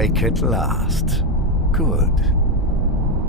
awake at last. Good.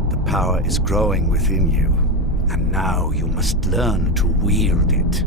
The power is growing within you, and now you must learn to wield it.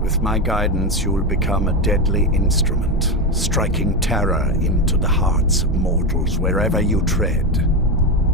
With my guidance, you will become a deadly instrument, striking terror into the hearts of mortals wherever you tread.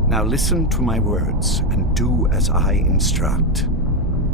Now listen to my words and do as I instruct.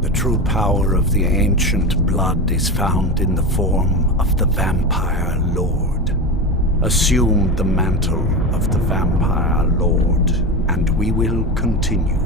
The true power of the ancient blood is found in the form of the Vampire Lord. Assume the mantle of the Vampire Lord, and we will continue.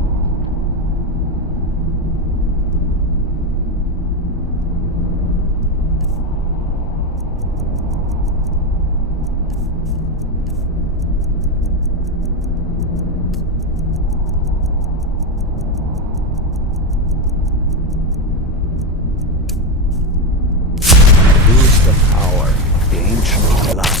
The power of the ancient blood.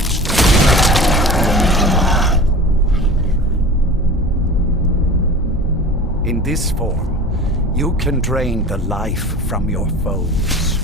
In this form, you can drain the life from your foes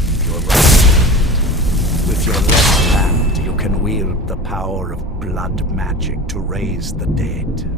with your right hand. With your left hand, you can wield the power of blood magic to raise the dead.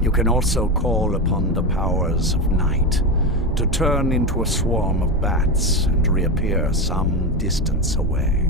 You can also call upon the powers of night to turn into a swarm of bats and reappear some distance away.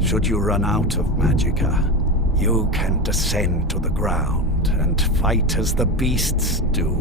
Should you run out of magicka, you can descend to the ground and fight as the beasts do.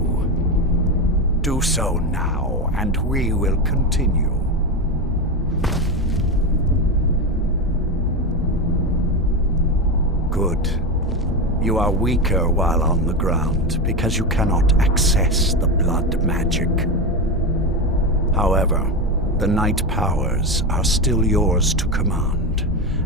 Do so now, and we will continue. Good. You are weaker while on the ground because you cannot access the blood magic. However, the night powers are still yours to command,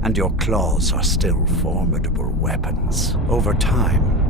and your claws are still formidable weapons. Over time,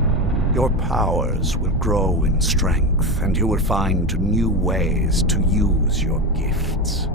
your powers will grow in strength, and you will find new ways to use your gifts.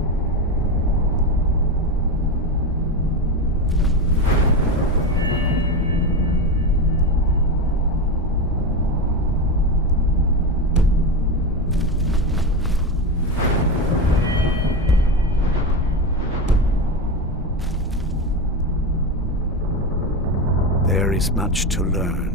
There is much to learn,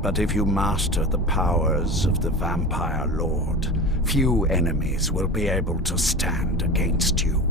but if you master the powers of the Vampire Lord, few enemies will be able to stand against you.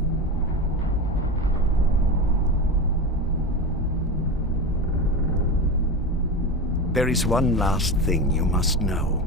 There is one last thing you must know.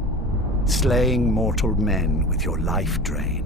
Slaying mortal men with your life drain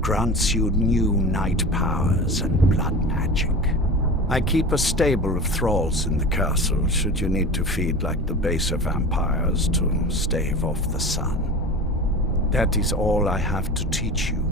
grants you new night powers and blood magic. I keep a stable of thralls in the castle, should you need to feed like the baser vampires to stave off the sun. That is all I have to teach you.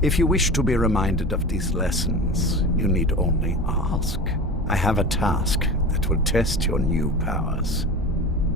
If you wish to be reminded of these lessons, you need only ask. I have a task that will test your new powers.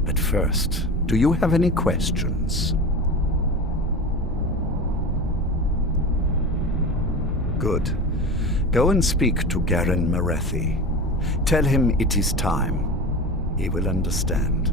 But first, do you have any questions? Good. Go and speak to Garen Marethi. Tell him it is time. He will understand.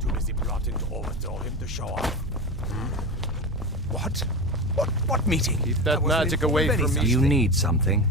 Too busy plotting to overthrow him to show off. What? What meeting? Keep that magic away from me. You need something.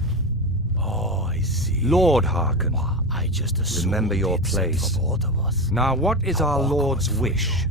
Oh, I see. Lord Harkon. Well, I just assumed Remember your he'd sent place. for both of us. Now, what is our I'll Lord's walk on it for wish?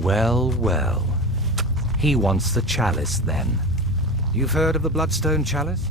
Well, well. He wants the chalice, then. You've heard of the Bloodstone Chalice?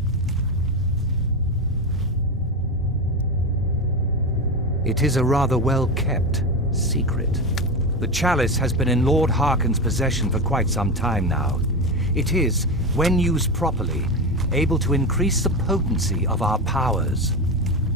It is a rather well-kept secret. The chalice has been in Lord Harkon's possession for quite some time now. It is, when used properly, able to increase the potency of our powers.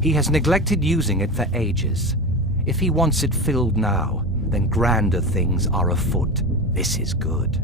He has neglected using it for ages. If he wants it filled now, then grander things are afoot. This is good.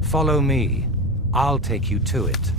Follow me. I'll take you to it.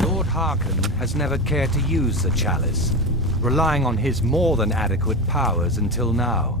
Lord Harkon has never cared to use the chalice, relying on his more than adequate powers until now.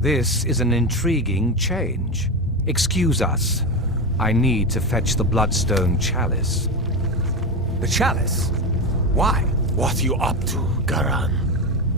This is an intriguing change. Excuse us. I need to fetch the Bloodstone Chalice. The chalice? Why? What are you up to, Garan?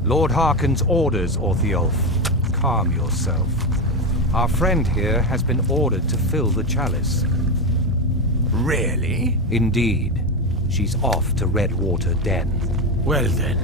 Lord Harkon's orders, Orthiolf. Calm yourself. Our friend here has been ordered to fill the chalice. Really? Indeed. She's off to Redwater Den. Well then,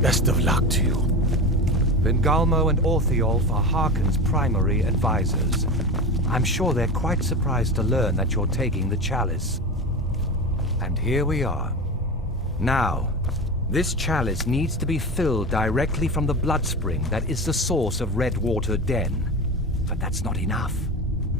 best of luck to you. Vingalmo and Orthiolf are Harkon's primary advisors. I'm sure they're quite surprised to learn that you're taking the chalice. And here we are. Now, this chalice needs to be filled directly from the bloodspring that is the source of Redwater Den. But that's not enough.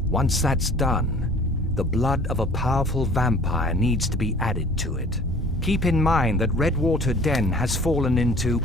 Once that's done, the blood of a powerful vampire needs to be added to it. Keep in mind that Redwater Den has fallen into,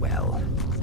well,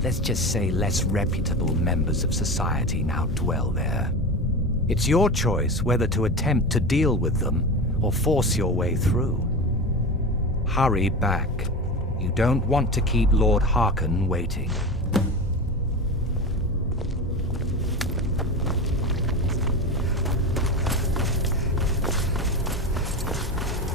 let's just say less reputable members of society now dwell there. It's your choice whether to attempt to deal with them or force your way through. Hurry back. You don't want to keep Lord Harkon waiting.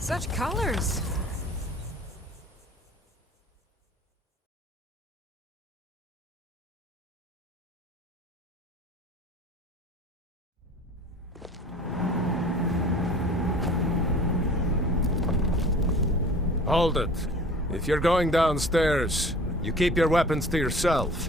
Such colors. Hold it. If you're going downstairs, you keep your weapons to yourself,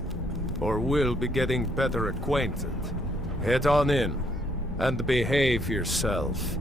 or we'll be getting better acquainted. Head on in, and behave yourself.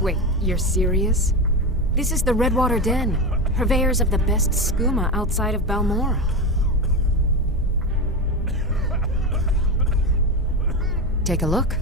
Wait, you're serious? This is the Redwater Den, purveyors of the best skooma outside of Balmora. Take a look.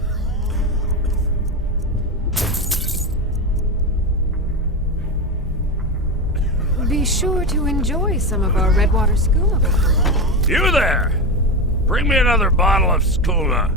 Be sure to enjoy some of our Redwater skooma. You there! Bring me another bottle of skooma.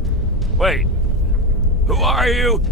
Wait, who are you?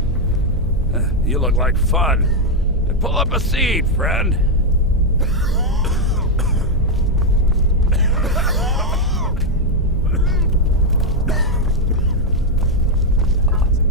You look like fun. Pull up a seat, friend.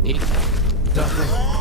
Neat. Definitely.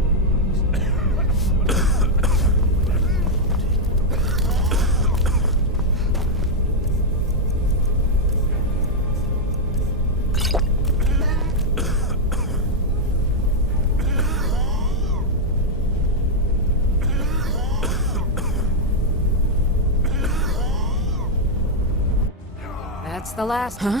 That's the last. Huh?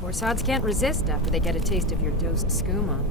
Corsads can't resist after they get a taste of your dosed skooma.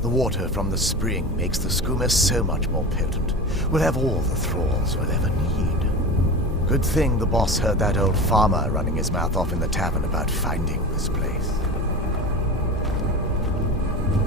The water from the spring makes the skooma so much more potent. We'll have all the thralls we'll ever need. Good thing the boss heard that old farmer running his mouth off in the tavern about finding this place.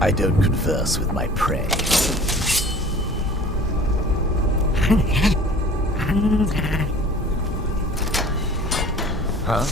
I don't converse with my prey. Huh?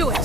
knew it!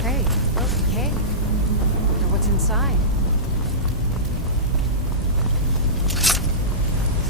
Hey, okay. Wonder what's inside.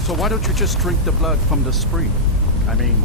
So why don't you just drink the blood from the spring? I mean,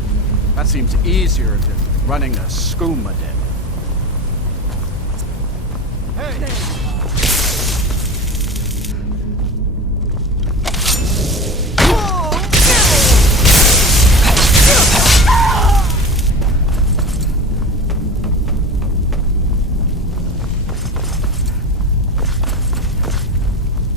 that seems easier than running a skooma den.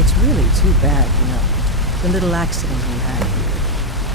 It's really too bad, you know. The little accident we had here.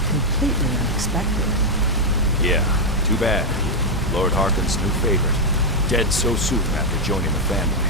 Completely unexpected. Yeah, too bad. Lord Harkon's new favorite. Dead so soon after joining the family.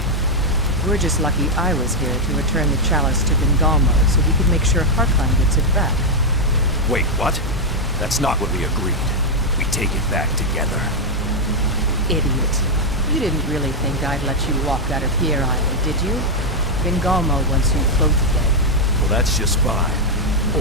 We're just lucky I was here to return the chalice to Vingalmo so we could make sure Harkon gets it back. Wait, what? That's not what we agreed. We take it back together. Idiot. You didn't really think I'd let you walk out of here either, did you? Vingalmo wants you both dead. Well, that's just fine.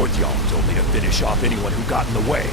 Orthion told me to finish off anyone who got in the way.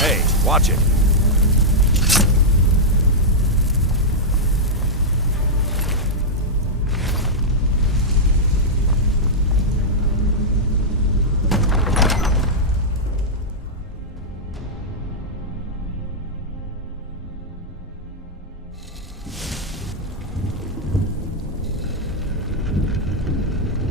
Hey, watch it.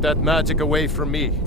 That magic away from me.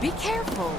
Be careful.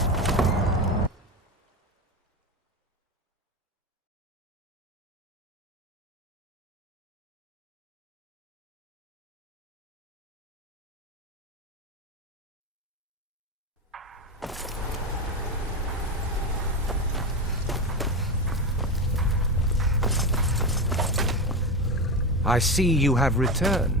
I see you have returned.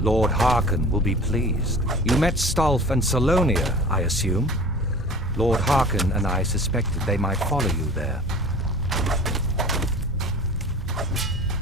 Lord Harkon will be pleased. You met Stolf and Salonia, I assume? Lord Harkon and I suspected they might follow you there.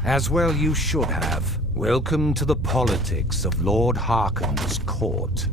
As well you should have. Welcome to the politics of Lord Harkon's court.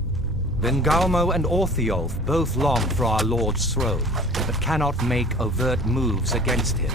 Vengalmo and Orthiolf both long for our Lord's throne, but cannot make overt moves against him.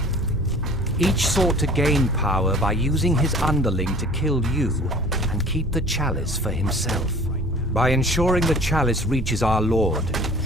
Each sought to gain power by using his underling to kill you and keep the chalice for himself. By ensuring the chalice reaches our Lord,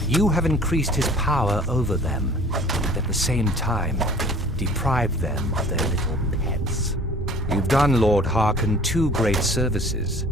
you have increased his power over them, and at the same time, deprived them of their little pets. You've done Lord Harkon 2 great services.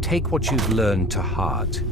Take what you've learned to heart,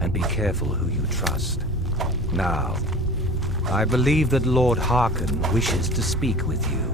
and be careful who you trust. Now, I believe that Lord Harkon wishes to speak with you.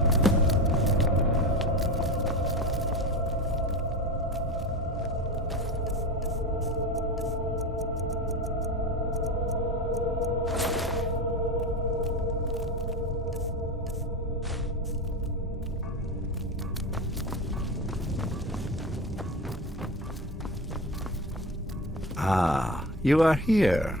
Ah, you are here.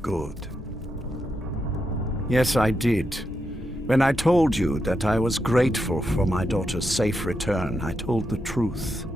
Good. Yes, I did. When I told you that I was grateful for my daughter's safe return, I told the truth.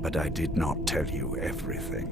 But I did not tell you everything.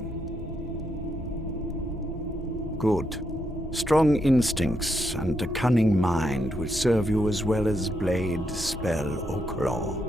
Good. Strong instincts and a cunning mind will serve you as well as blade, spell, or claw.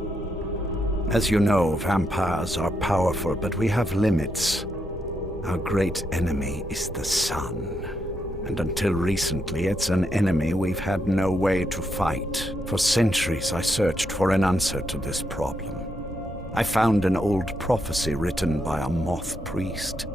As you know, vampires are powerful, but we have limits. Our great enemy is the sun. And until recently, it's an enemy we've had no way to fight. For centuries, I searched for an answer to this problem. I found an old prophecy written by a moth priest,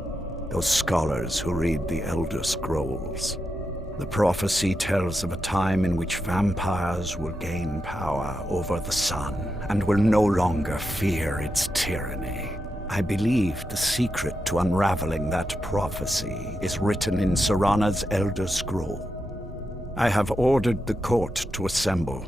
those scholars who read the Elder Scrolls. The prophecy tells of a time in which vampires will gain power over the sun and will no longer fear its tyranny. I believe the secret to unraveling that prophecy is written in Serana's Elder Scroll. I have ordered the court to assemble.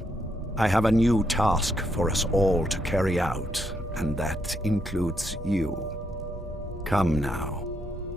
I have a new task for us all to carry out, and that includes you. Come now,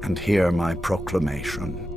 and hear my proclamation.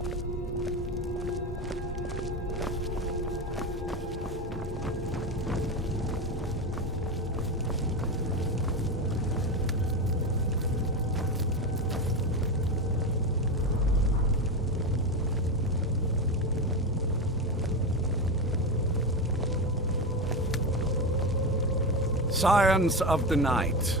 Scions of the Night,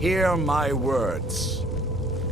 hear my words.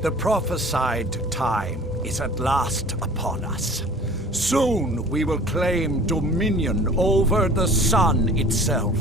The prophesied time is at last upon us. Soon we will claim dominion over the sun itself,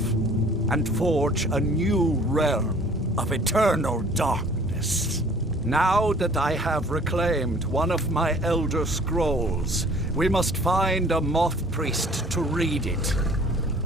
and forge a new realm of eternal darkness. Now that I have reclaimed one of my Elder Scrolls, we must find a Moth Priest to read it.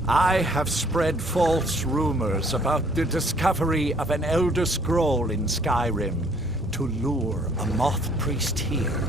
I have spread false rumors about the discovery of an Elder Scroll in Skyrim to lure a Moth Priest here.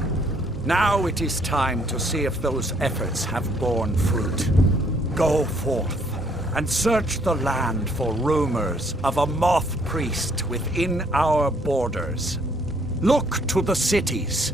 Now it is time to see if those efforts have borne fruit. Go forth and search the land for rumors of a Moth Priest within our borders. Look to the cities.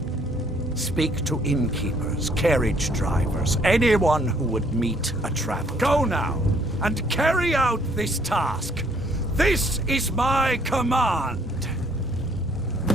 Speak to innkeepers, carriage drivers, anyone who would meet a traveler. Go now, and carry out this task. This is my command.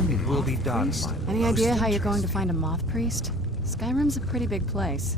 It will be done. Any idea how you're going to find a Moth Priest? Skyrim's a pretty big place.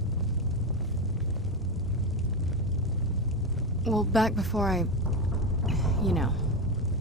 Well, back before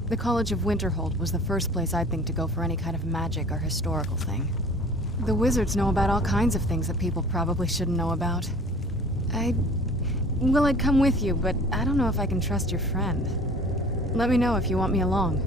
the College of Winterhold was the first place I'd think to go for any kind of magic or historical thing. The wizards know about all kinds of things that people probably shouldn't know about. I'd come with you, but I don't know if I can trust your friend. Let me know if you want me along.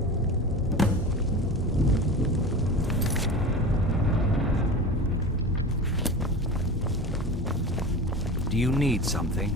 Do you need something?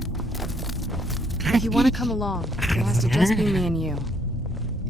If you want to come along, it has to just be me and you.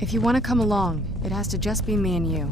If you want to come along, it has to just be me and you.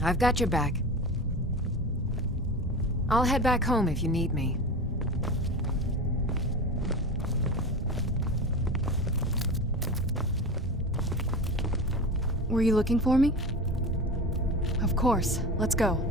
I've got your back. I'll head back home if you need me. Were you looking for me? Of course. Let's go.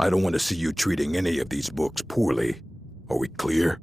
I don't want to see you treating any of these books poorly. Are we clear?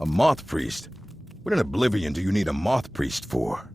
A Moth Priest? What in Oblivion do you need a Moth Priest for?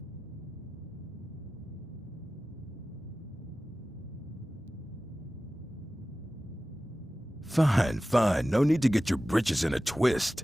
Fine, fine. No need to get your britches in a twist.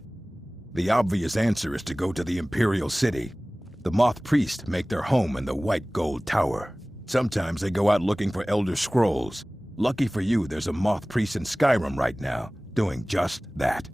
The obvious answer is to go to the Imperial City. The Moth Priest make their home in the White Gold Tower. Sometimes they go out looking for Elder Scrolls. Lucky for you, there's a Moth Priest in Skyrim right now, doing just that.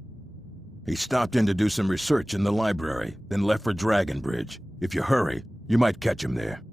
He stopped in to do some research in the library, then left for Dragonbridge. If you hurry, you might catch him there.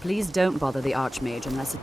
Please don't bother the Archmage unless it...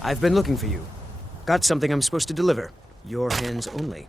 I've been looking for you. Got something I'm supposed to deliver. Your hands only.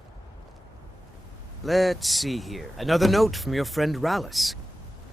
Let's see here. Another note from your friend Rallis.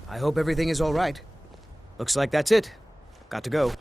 I hope everything is all right. Looks like that's it. Got to go.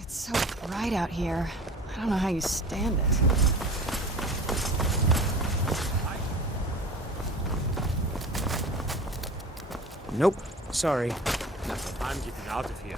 It's so bright out here. I don't know how you stand it. Nope. Sorry. I'm getting out of here.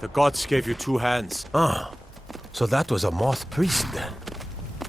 The gods gave you two hands. Ah, so that was a moth priest then.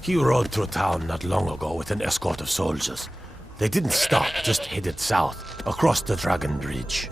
He rode through town not long ago with an escort of soldiers. They didn't stop, just headed south, across the Dragon Bridge.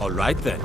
All right then.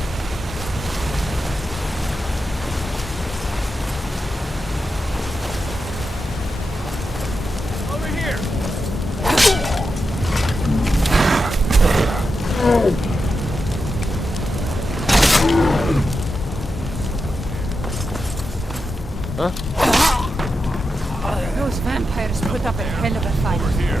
Those vampires put up a hell of a fight. Over here.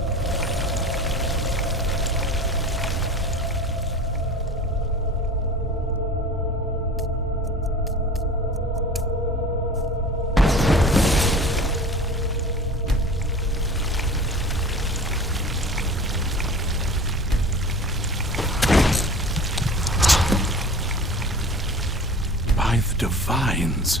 lines.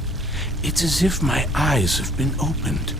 It's as if my eyes have been opened.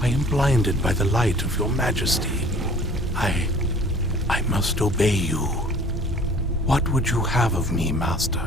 I am blinded by the light of your majesty. I must obey you. What would you have of me, master?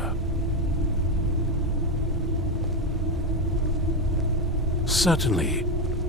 Certainly.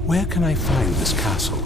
Where can I find this castle?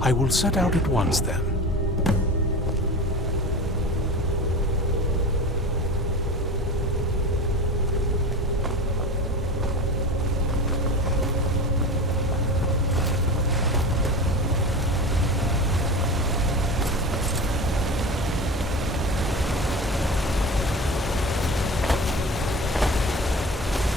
I will set out at once, then.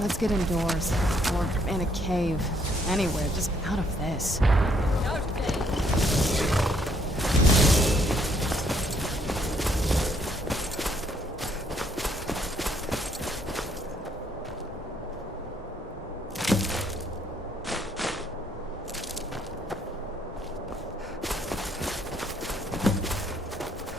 Let's get indoors. Or in a cave. Anywhere, just out of this.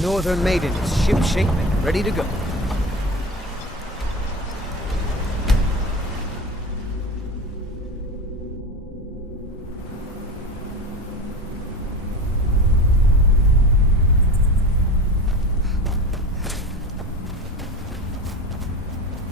Northern Maiden is shipshape and ready to go.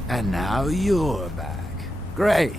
And now you're back. Great.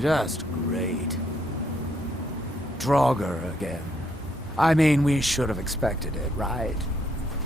Just great. Draugr again. I mean, we should have expected it, right?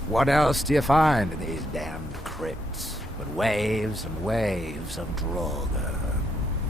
What else do you find in these damned crypts but waves and waves of Draugr?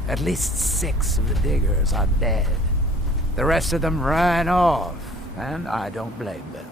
At least 6 of the diggers are dead. The rest of them ran off, and I don't blame them.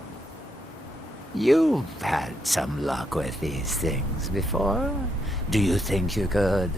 You've had some luck with these things before. Do you think you could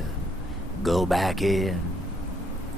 go back in?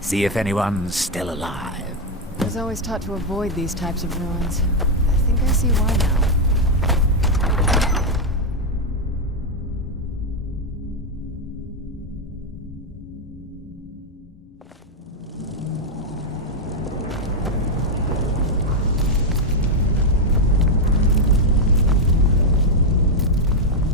See if anyone's still alive? I was always taught to avoid these types of ruins. I think I see why now.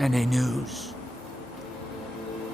Any news?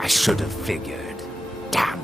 I should have figured. Damn.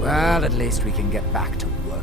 Well, at least we can get back to work.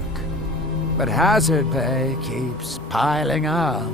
But hazard pay keeps piling up,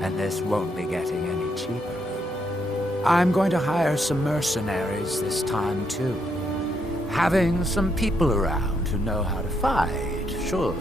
and this won't be getting any cheaper. I'm going to hire some mercenaries this time, too. Having some people around who know how to fight should.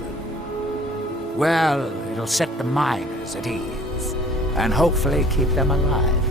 Well, it'll set the miners at ease, and hopefully keep them alive.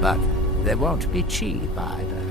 But they won't be cheap either.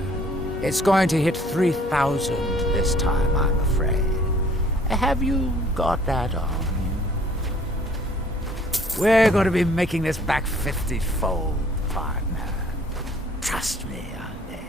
It's going to hit 3,000 this time, I'm afraid. Have you got that on you? We're going to be making this back 50-fold, partner. Trust me on this.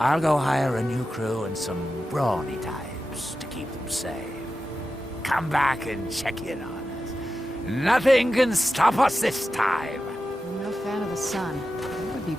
I'll go hire a new crew and some brawny types to keep them safe. Come back and check in on us. Nothing can stop us this time. I'm no fan of the sun. It would be...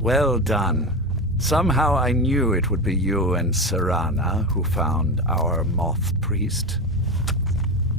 Well done. Somehow I knew it would be you and Serana who found our moth priest.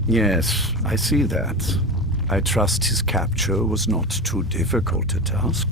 Yes, I see that. I trust his capture was not too difficult a task.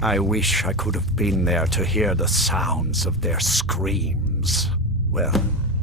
I wish I could have been there to hear the sounds of their screams. Well,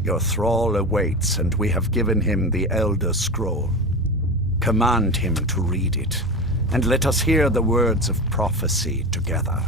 your thrall awaits, and we have given him the Elder Scroll. Command him to read it, and let us hear the words of prophecy together.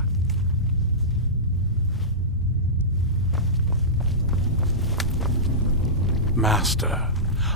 Master,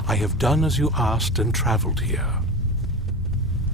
I have done as you asked and traveled here.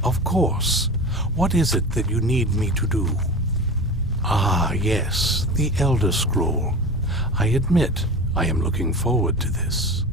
Of course. What is it that you need me to do? Ah, yes, the Elder Scroll. I admit I am looking forward to this.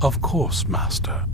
Of course, Master.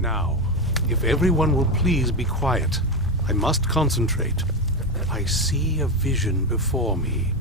Now, if everyone will please be quiet, I must concentrate. I see a vision before me,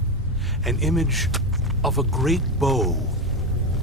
an image of a great bow.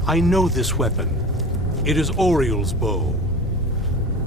I know this weapon. It is Oriel's bow.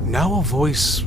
Now a voice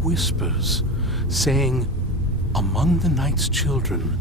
whispers, saying, among the night's children,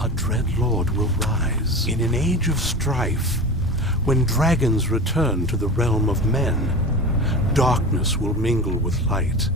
a dread lord will rise. In an age of strife, when dragons return to the realm of men, darkness will mingle with light,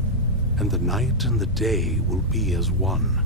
and the night and the day will be as one.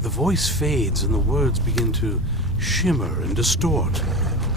The voice fades and the words begin to shimmer and distort.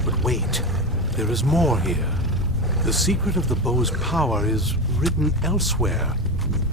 But wait, there is more here. The secret of the bow's power is written elsewhere.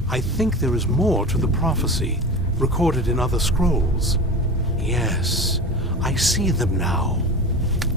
I think there is more to the prophecy, recorded in other scrolls. Yes, I see them now.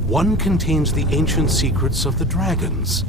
One contains the ancient secrets of the dragons,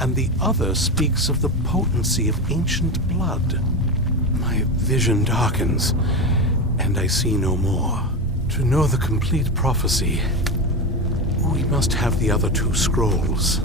and the other speaks of the potency of ancient blood. My vision darkens, and I see no more. To know the complete prophecy, we must have the other two scrolls.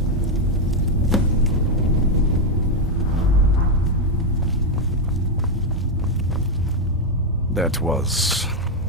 That was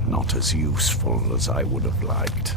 not as useful as I would have liked.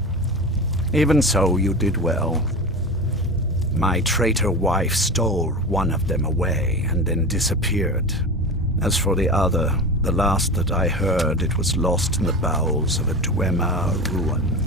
Even so, you did well. My traitor wife stole one of them away and then disappeared. As for the other, The last that I heard, it was lost in the bowels of a Dwemer ruin.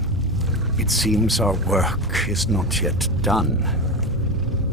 It seems our work is not yet done.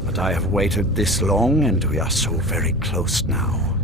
But I have waited this long, and we are so very close now.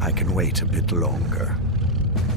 I can wait a bit longer.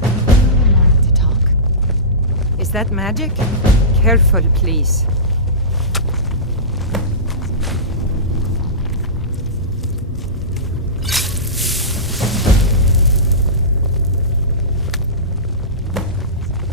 To talk. Is that magic? Careful, please.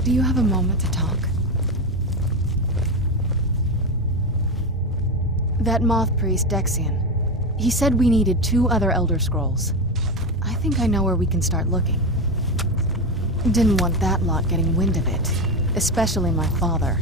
Do you have a moment to talk? That moth priest, Dexian. He said we needed 2 other Elder Scrolls. I think I know where we can start looking. Didn't want that lot getting wind of it. Especially my father.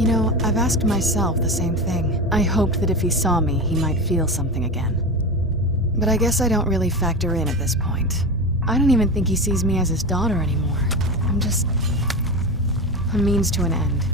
You know, I've asked myself the same thing. I hoped that if he saw me, he might feel something again. But I guess I don't really factor in at this point. I don't even think he sees me as his daughter anymore. I'm just a means to an end.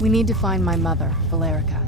We need to find my mother, Valerica.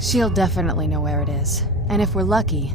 She'll definitely know where it is. And if we're lucky,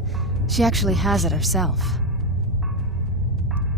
she actually has it herself.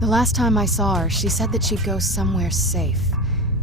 The last time I saw her, she said that she'd go somewhere safe.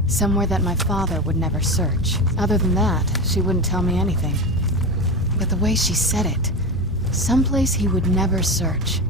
Somewhere that my father would never search. Other than that, she wouldn't tell me anything. But the way she said it, someplace he would never search.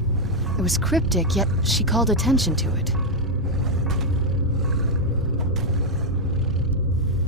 It was cryptic, yet she called attention to it.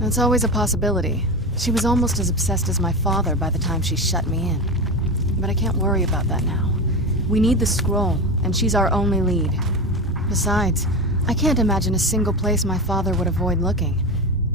That's always a possibility. She was almost as obsessed as my father by the time she shut me in. But I can't worry about that now. We need the scroll, and she's our only lead. Besides, I can't imagine a single place my father would avoid looking.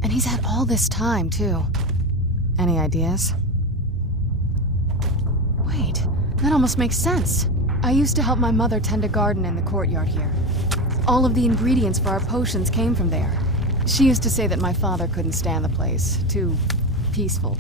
And he's had all this time, too. Any ideas? Wait, that almost makes sense. I used to help my mother tend a garden in the courtyard here. All of the ingredients for our potions came from there. She used to say that my father couldn't stand the place. Too peaceful.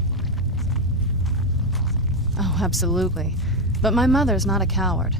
Oh, absolutely. But my mother's not a coward.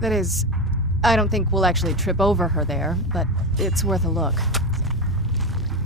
That is, I don't think we'll actually trip over her there, but it's worth a look.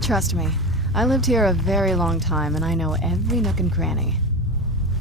Trust me, I lived here a very long time and I know every nook and cranny.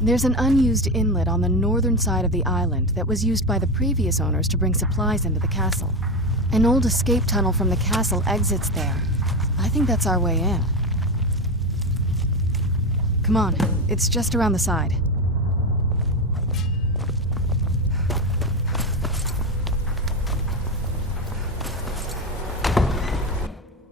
There's an unused inlet on the northern side of the island that was used by the previous owners to bring supplies into the castle. An old escape tunnel from the castle exits there. I think that's our way in. Come on, it's just around the side.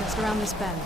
Just around this bend.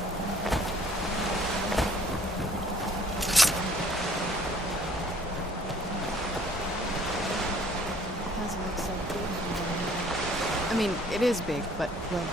Doesn't look so big from down here. I mean, it is big, but, well,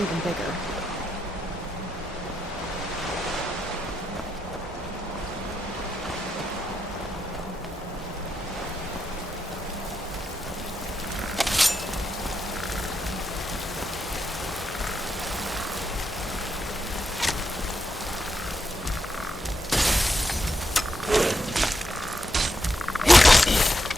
even bigger.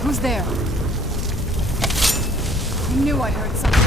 Who's there? I knew I heard something.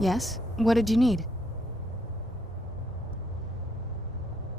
Yes? What did you need?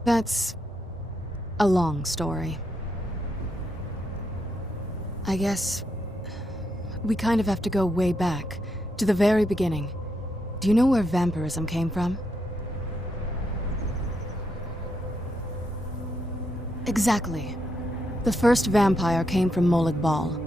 That's a long story. I guess we kind of have to go way back, to the very beginning. Do you know where vampirism came from? Exactly. The first vampire came from Molag Bal.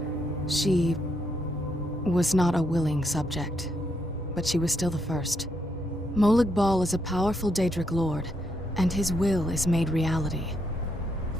She was not a willing subject, but she was still the first. Molag Bal is a powerful Daedric lord, and his will is made reality.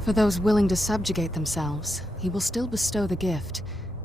For those willing to subjugate themselves, he will still bestow the gift,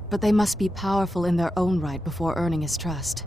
but they must be powerful in their own right before earning his trust.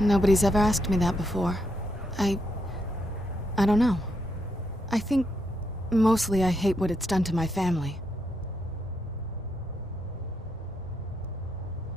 Nobody's ever asked me that before. I don't know. I think mostly I hate what it's done to my family.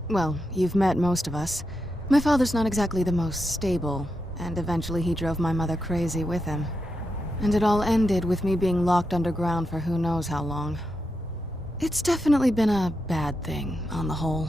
Well, you've met most of us. My father's not exactly the most stable, and eventually he drove my mother crazy with him. And it all ended with me being locked underground for who knows how long. It's definitely been a bad thing, on the whole.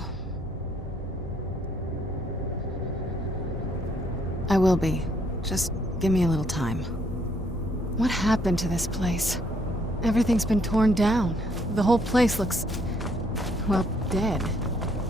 I will be. Just give me a little time. What happened to this place? Everything's been torn down. The whole place looks, well, dead.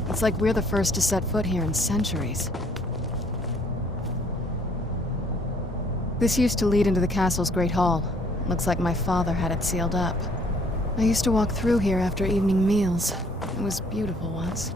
It's like we're the first to set foot here in centuries. This used to lead into the castle's great hall. Looks like my father had it sealed up. I used to walk through here after evening meals. It was beautiful once.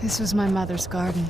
This was my mother's garden.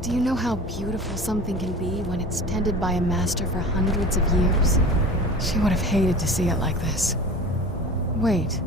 Do you know how beautiful something can be when it's tended by a master for hundreds of years? She would have hated to see it like this. Wait.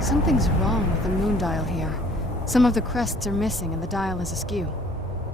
Something's wrong with the moon dial here. Some of the crests are missing and the dial is askew.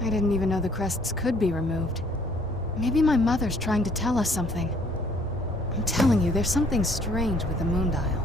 I didn't even know the crests could be removed. Maybe my mother's trying to tell us something. I'm telling you, there's something strange with the moon dial.